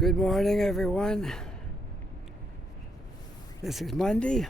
Good morning, everyone. This is Monday,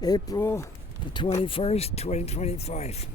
April the 21st, 2025.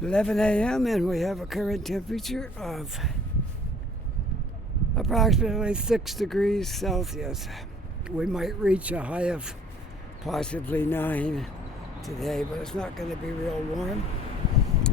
11 a.m. and we have a current temperature of approximately 6 degrees Celsius. We might reach a high of possibly 9 today, but it's not going to be real warm.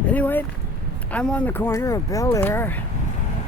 Anyway, I'm on the corner of Bel Air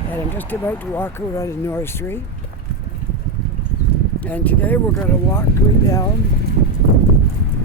and I'm just about to walk out onto North Street. And today we're going to walk down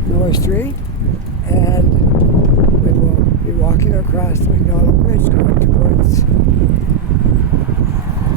North Street and we will be walking across the Macdonald Bridge going towards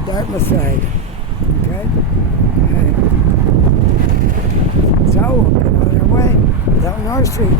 Dartmouth side. Okay? So we'll get on our way down North Street.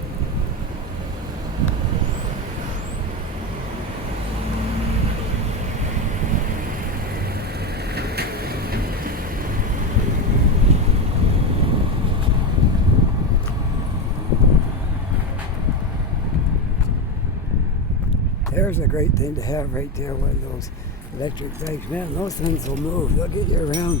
There's a great thing to have right there, one of those electric bikes. Man, those things will move. They'll get you around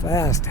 fast.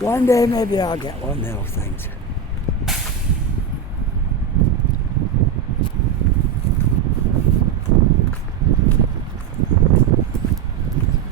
One day maybe I'll get one of those things.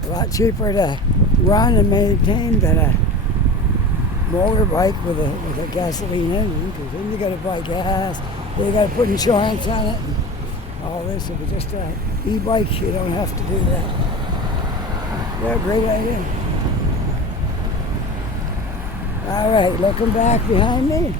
A lot cheaper to run and maintain than a motorbike with a gasoline engine, because then you got to buy gas. You got to put insurance on it and all this. If it's just an e-bike, you don't have to do that. Yeah, great idea. All right, looking back behind me,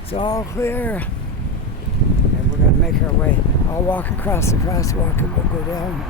it's all clear. And we're going to make our way. I'll walk across the crosswalk and we'll go down.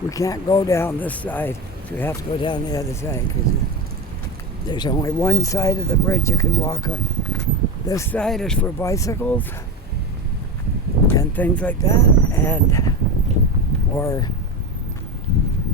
We can't go down this side, so we have to go down the other side because there's only one side of the bridge you can walk on. This side is for bicycles and things like that, and or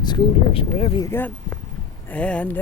scooters, whatever you got. And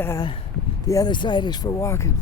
the other side is for walking.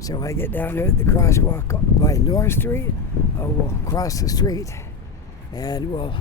So I get down here at the crosswalk by North Street, we'll cross the street, and we'll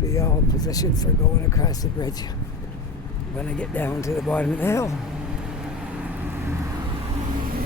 be all positioned for going across the bridge when I get down to the bottom of the hill.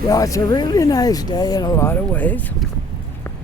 Well, it's a really nice day in a lot of ways,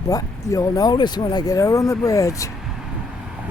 but you'll notice when I get out on the bridge,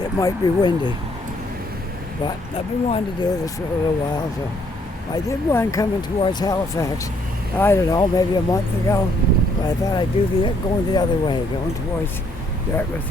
it might be windy. But I've been wanting to do this for a little while, so I did one coming towards Halifax, I don't know, maybe a month ago, but I thought I'd do going the other way, going towards Dartmouth.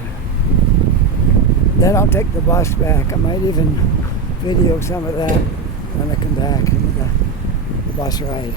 Then I'll take the bus back. I might even video some of that when I come back in the bus ride.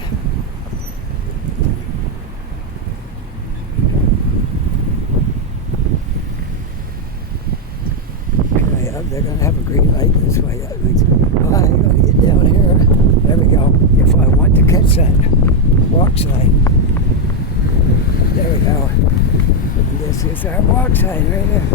They're going to have a green light this way. That makes I'm going to get down here. There we go. If I want to catch that walk sign. There we go. And this is our walk sign right there.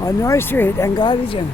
On North Street and Gottingen.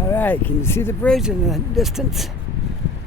All right, can you see the bridge in the distance?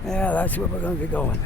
Yeah, that's where we're going to be going.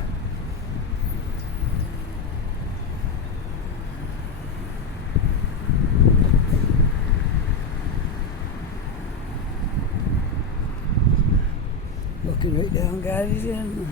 Looking right down Gottingen.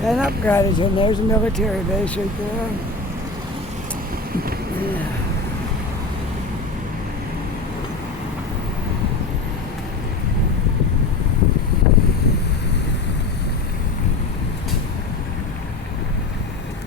And up Gottingen, there's a military base right there. Yeah.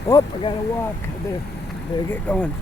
Oh, I gotta walk. I better get going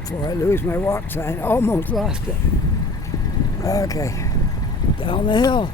before I lose my walk sign. Almost lost it. Okay, down the hill.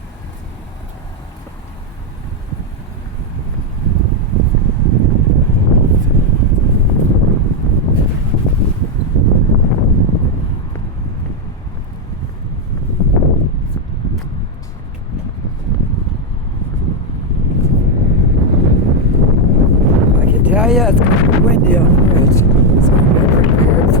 it's going to be windy on the bridge. So we're prepared for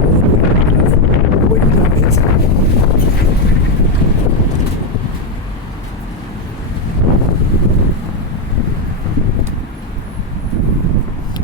the wind noise.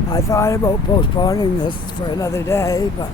I thought about postponing this for another day, but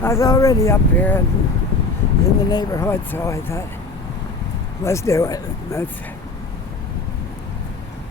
I was already up here in the neighborhood, so I thought, let's do it.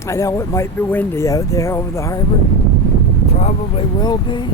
I know it might be windy out there over the harbor. Probably will be.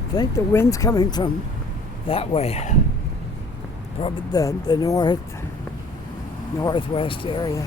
I think the wind's coming from that way, probably the northwest area.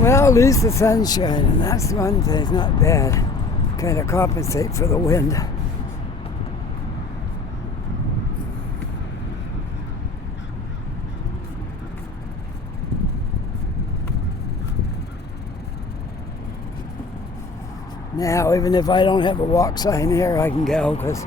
Well, at least the sun's shining. That's one thing. It's not bad. Kind of compensate for the wind. Now, even if I don't have a walk sign here, I can go because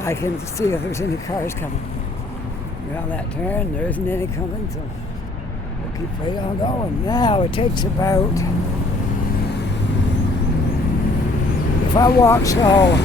I can see if there's any cars coming. Around that turn, there isn't any coming, so we'll keep right on going. Now, it takes about, if I walk slow,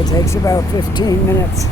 it takes about 15 minutes.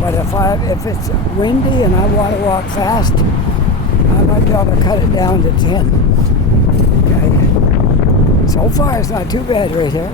But if it's windy and I want to walk fast, I might be able to cut it down to 10. Okay. So far, it's not too bad right here.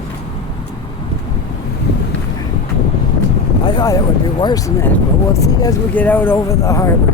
I thought it would be worse than that, but we'll see as we get out over the harbor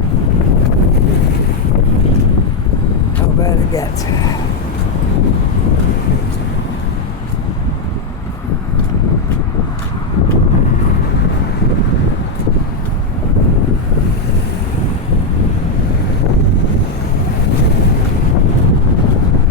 how bad it gets.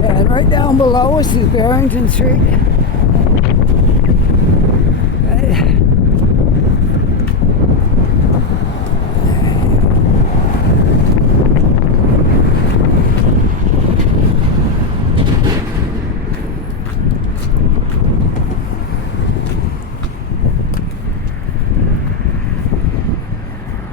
And right down below us is Barrington Street.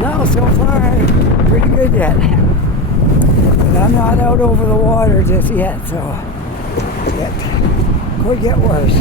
No, so far, pretty good yet. But I'm not out over the water just yet, so it could get worse.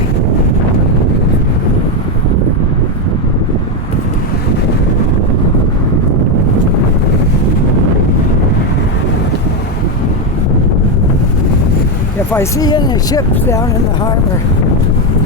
If I see any ships down in the harbor,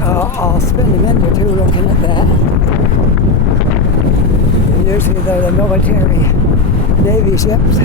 I'll spend a minute or two looking at that. Usually they're the military Navy ships.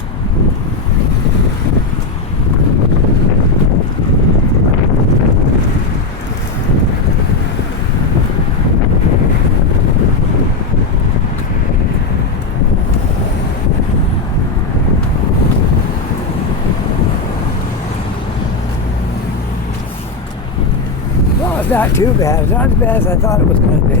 Well, it's not too bad. It's not as bad as I thought it was going to be.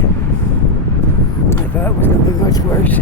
thought it was going to be much worse.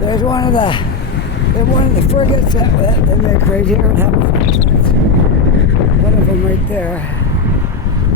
There's one of the frigates that they make right here in Halifax. One of them right there.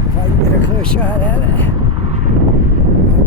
If I can get a clear shot at it.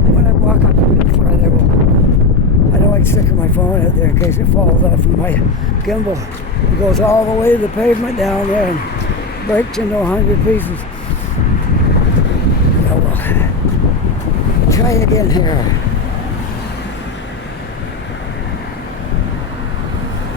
When I walk up a bit further, I don't like sticking my phone out there in case it falls off from my gimbal. It goes all the way to the pavement down there and breaks into 100 pieces. Oh well. Try again here.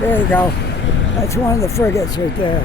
There you go. That's one of the frigates right there.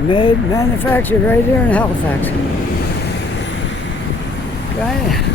Manufactured right here in Halifax. Okay.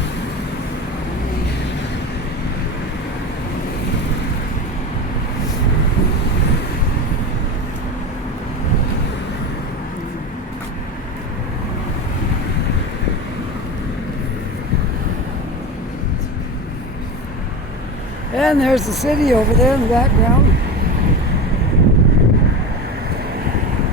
And there's the city over there in the background.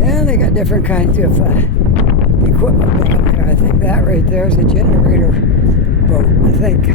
And they got different kinds of equipment down there. I think that right there is a generator boat, I think.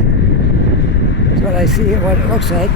That's what I see, what it looks like.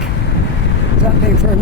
Something for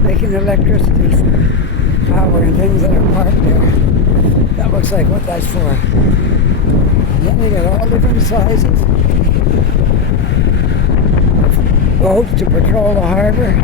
making electricity for powering things that are parked there. That looks like what that's for. And then they got all different sizes of boats to patrol the harbor.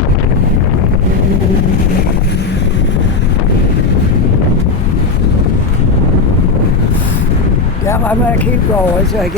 Yeah, I'm going to keep going so I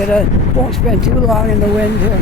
won't spend too long in the wind here.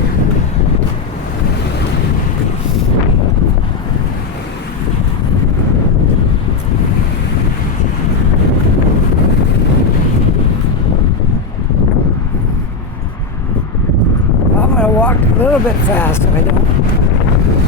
Walk a little bit fast so I don't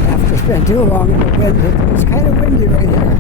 have to spend too long in the wind. It's kind of windy right there.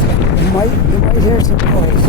So you might hear some noise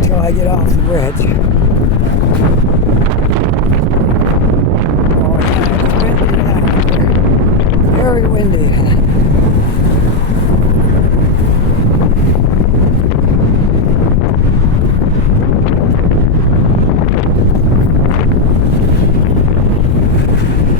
until I get off the bridge. Oh yeah, it's windy now. Very windy.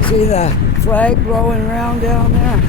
See the flag blowing around down there?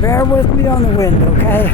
Bear with me on the wind, okay?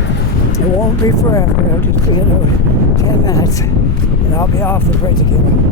It won't be forever. It'll just be another 10 minutes, and I'll be off the bridge again.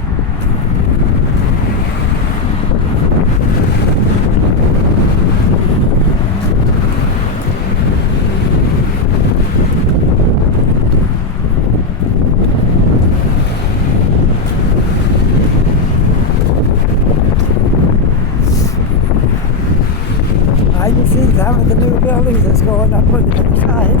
I can see some of the new buildings that's going up on the other side.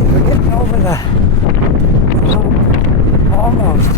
We're getting over the hump, almost.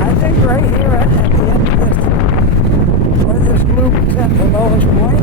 I think right here at the end of this, where this loop is at the lowest point,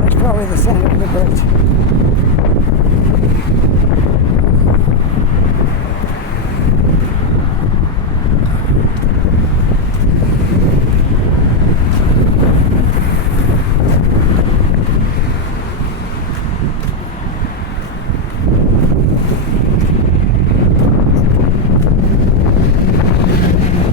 that's probably the center of the bridge.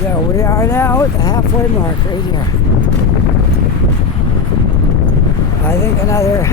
So we are now at the halfway mark right here. I think another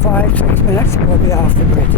5-6 minutes we'll be off the bridge.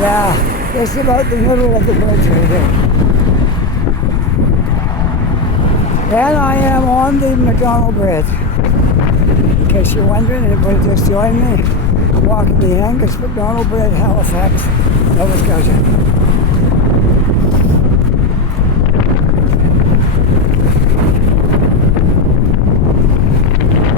Yeah, this is about the middle of the bridge right here. And I am on the Macdonald Bridge. In case you're wondering, anybody just joined me, I'm walking the Angus Macdonald Bridge, Halifax, Nova Scotia.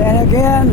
And again,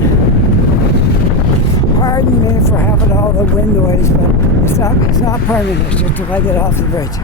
pardon me for having all the wind noise, but it's not permanent. It's just till I get off the bridge.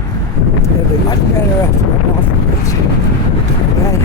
It'll be much better after I'm off the bridge. Okay?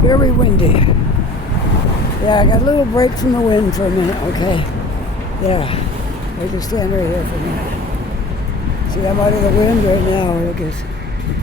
Very windy. Yeah, I got a little break from the wind for a minute, okay? Yeah, I just stand right here for a minute. See, I'm out of the wind right now. I guess.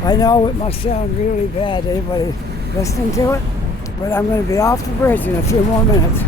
I know it must sound really bad to anybody listening to it, but I'm going to be off the bridge in a few more minutes.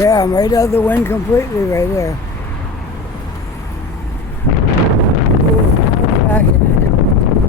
Yeah, I'm right out of the wind completely right there.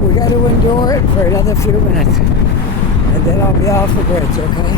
We got to endure it for another few minutes, and then I'll be off the bridge, okay?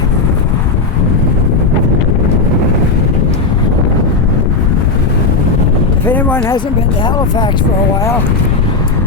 If anyone hasn't been to Halifax for a while,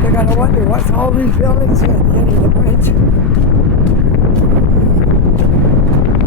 they're going to wonder what's all these buildings here at the end of the bridge.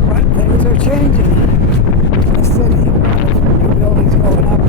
But things are changing in the city. New buildings going up.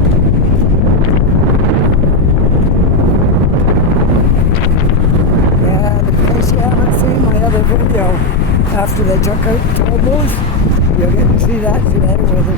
Video after they took out toll booths. You'll get to see that today where the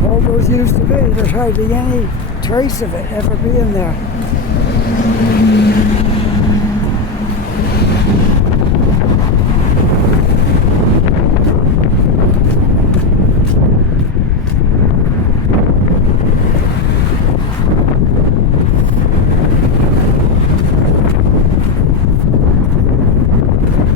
toll booths used to be. There's hardly any trace of it ever being there.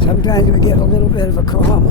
Sometimes we get a little bit of a calm,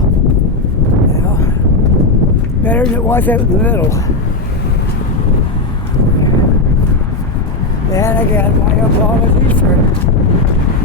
you know, better than it was out in the middle. And again, my apologies for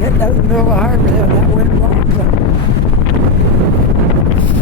getting out in the middle of the harbor there, that wind blowing,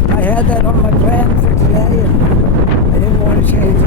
but I had that on my plan for today and I didn't want to change it.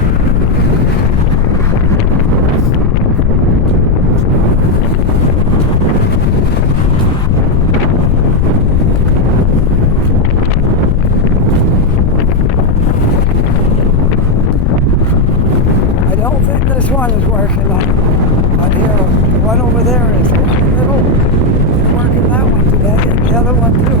this one is working on here. The one over there is the one in the middle. They're working that one today, and the other one too.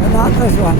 But not this one.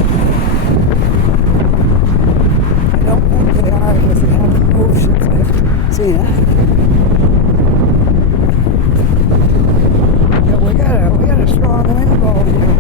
I don't think they are because they haven't moved since I've seen it. Yeah, we got a strong wind blowing here.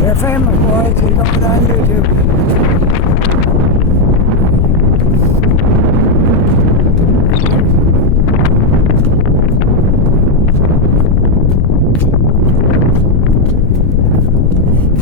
They're famous boys, you know it on YouTube.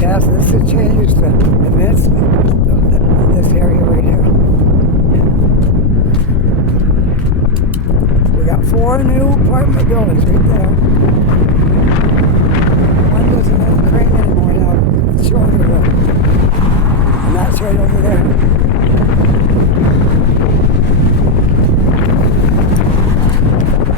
Yes, this has changed immensely, this area right here. We got 4 new apartment buildings right there. One doesn't have a crane anymore now, it's shorter though. And that's right over there.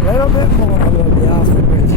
A little bit more, we'll be off the bridge.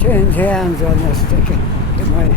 Change hands on this ticket. Get my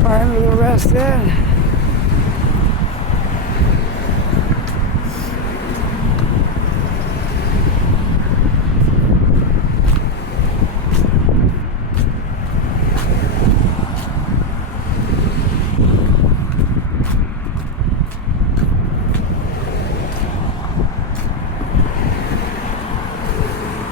car a little rest in.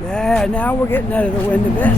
Yeah, now we're getting out of the wind a bit.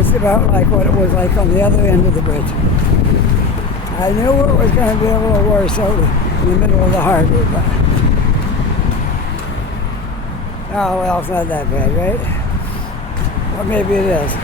It's about like what it was like on the other end of the bridge. I knew it was going to be a little worse out in the middle of the harbor, but oh well, it's not that bad, right? Or maybe it is.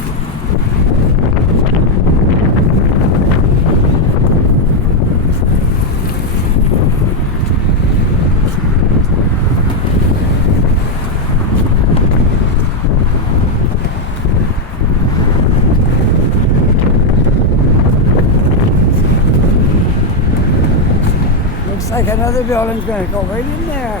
Looks like another building's going to go right in there.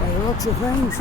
By the looks of things.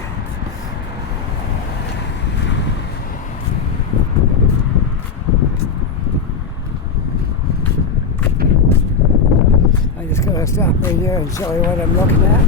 I'm just going to stop right here and show you what I'm looking at.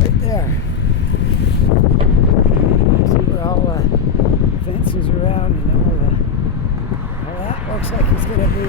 Right there. See where all the fences around and all the... Well, that looks like it's going to be...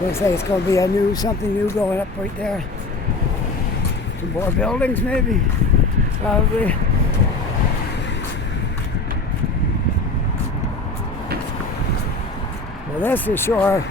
looks like it's going to be a new, something new going up right there. Some more buildings maybe. Probably. this is sure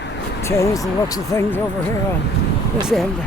changed the looks of things over here on this end.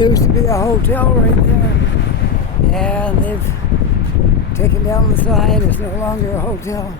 Used to be a hotel right there, and they've taken down the sign. It's no longer a hotel.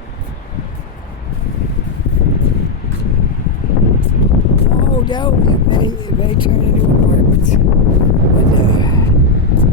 No doubt it may turn into apartments, but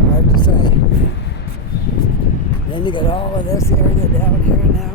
hard to say. Then you got all of this area down here now.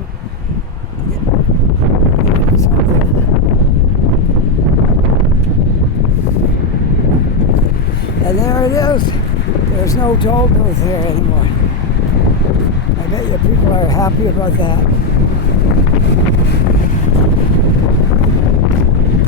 And there it is. There's no toll booth here anymore. I bet you people are happy about that.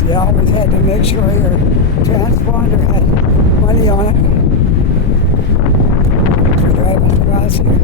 You always had to make sure your transponder had money on it for driving across here.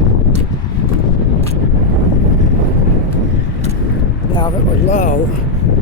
Now if it was low,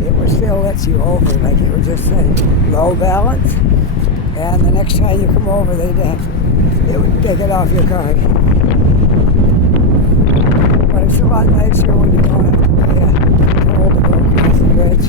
it would still let you over, like it would just say low balance. And the next time you come over, it would take it off your card. But it's a lot nicer when you don't have to pay a toll to go across the bridge.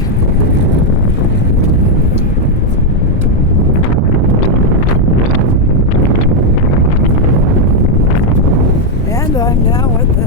And I'm now at the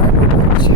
Harbor Bridge.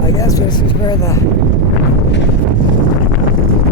I guess this is where the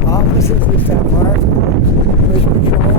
offices and stuff are, bridge patrol,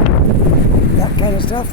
that kind of stuff.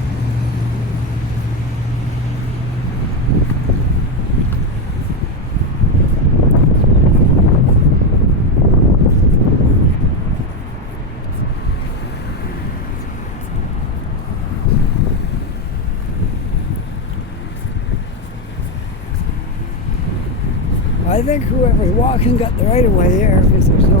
I think whoever's walking got the right of way here because there's no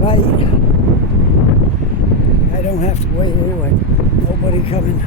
light. I don't have to wait anyway. Nobody coming.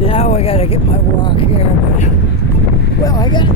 Now I gotta get my walk here, but well, I got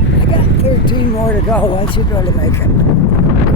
13 more to go. I should be able to make it.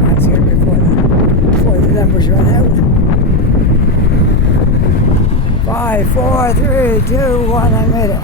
That's here before the numbers run out. 5, 4, 3, 2, 1. I made it.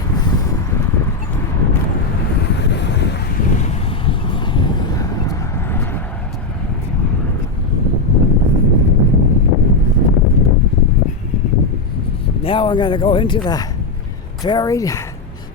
Now I'm going to go into the ferry,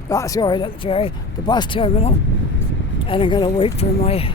not the ferry, the bus terminal, and I'm going to wait for my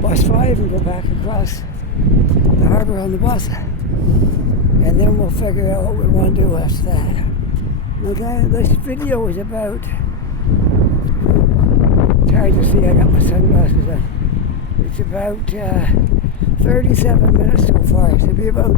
bus 5 and go back across the harbor on the bus. And then we'll figure out what we want to do after that. Okay, this video is about, it's hard to see, I got my sunglasses on. It's about 37 minutes so far. It should be about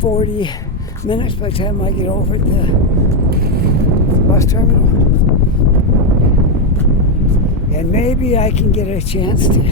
40 minutes by the time I get over at the bus terminal. And maybe I can get a chance to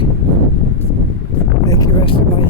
make the rest of my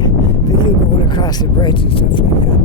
video going across the bridge and stuff like that.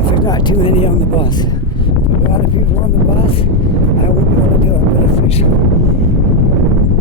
If there's not too many on the bus. If there's a lot of people on the bus, I won't be able to do it. But if there's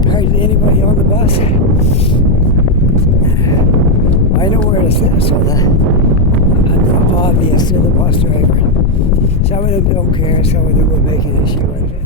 hardly anybody on the bus, I know where to sit so that I'm not obvious to the bus driver. Some of them don't care, some of them will make an issue out of it.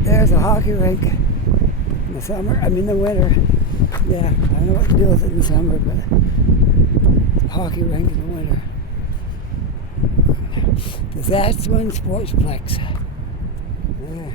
Right there's a hockey rink in the summer, the winter. Yeah, I don't know what to do with it in the summer, but hockey rink in the winter. The Saskatchewan Sportsplex. Yeah.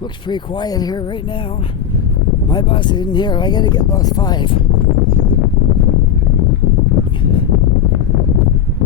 Looks pretty quiet here right now. My bus isn't here. I gotta get bus 5.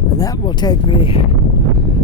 And that will take me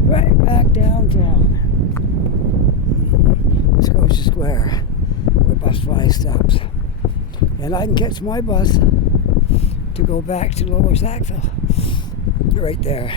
right back downtown. Scotia Square, where bus 5 stops. And I can catch my bus to go back to Lower Sackville. Right there.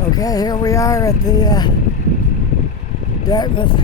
Okay, here we are at the Dartmouth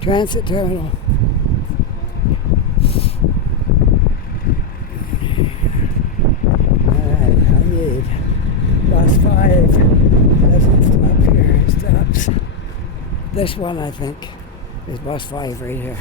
Transit Terminal. Alright, I need bus 5. Doesn't stop here, it stops. This one, I think, is bus 5 right here.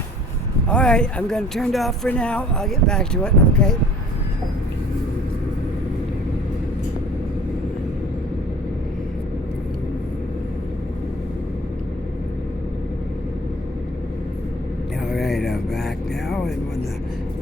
Alright, I'm going to turn it off for now. I'll get back to it, okay? Alright, I'm back now and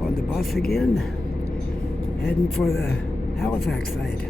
on the bus again, heading for the Halifax side.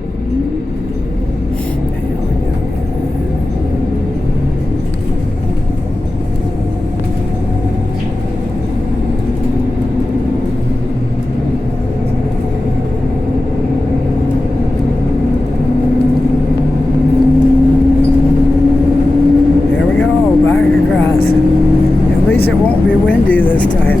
At least it won't be windy this time.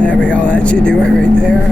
There we go, that should do it right there.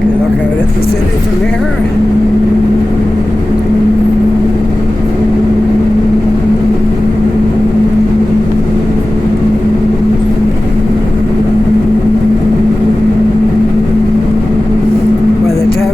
Good look out at the city from here.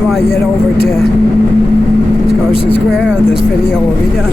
I get over to Scotia Square, this video will be done.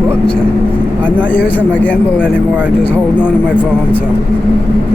Whoops. I'm not using my gimbal anymore, I'm just holding on to my phone, so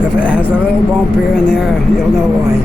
if it has a little bump here and there, you'll know why.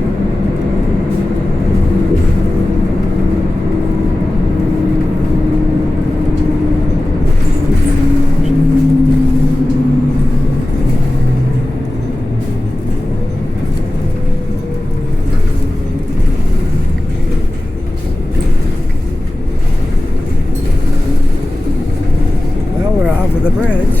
Over the bridge.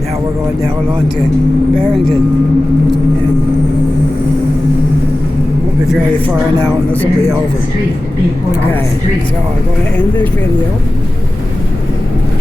Now we're going down onto Barrington, and won't be very far now, and this will be over. Okay, so I'm going to end this video.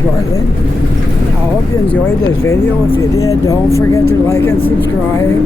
shortly. I hope you enjoyed this video. If you did, don't forget to like and subscribe.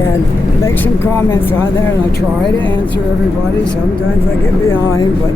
And make some comments on there, and I try to answer everybody. Sometimes I get behind, but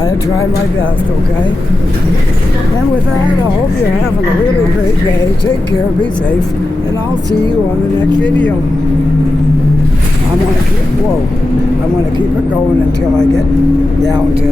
I try my best, okay? And with that, I hope you're having a really great day. Take care, be safe, and I'll see you on the next video. I'm going to keep it going until I get down to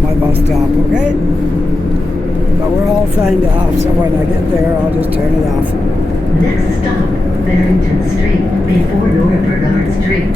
my bus stop, okay? But we're all signed off, so when I get there, I'll just turn it off. Next stop, Barrington Street, before North Bernard Street.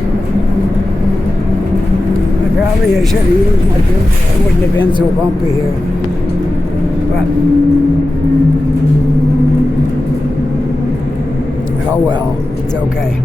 Probably I should have used my drink. It wouldn't have been so bumpy here. But, oh well, it's okay.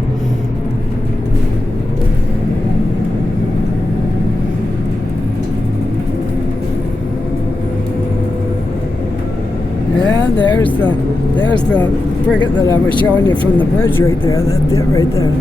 And there's the frigate that I was showing you from the bridge right there. That's it right there.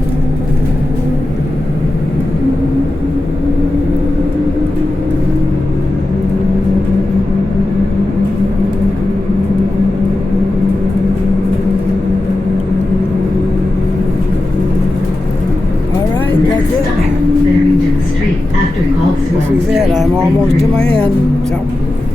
That's it. Barrington Street after Cogswell This is it. I'm almost to my end. So,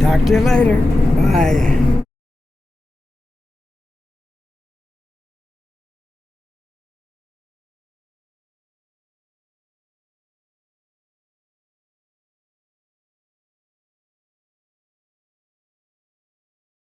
talk to you later. Bye.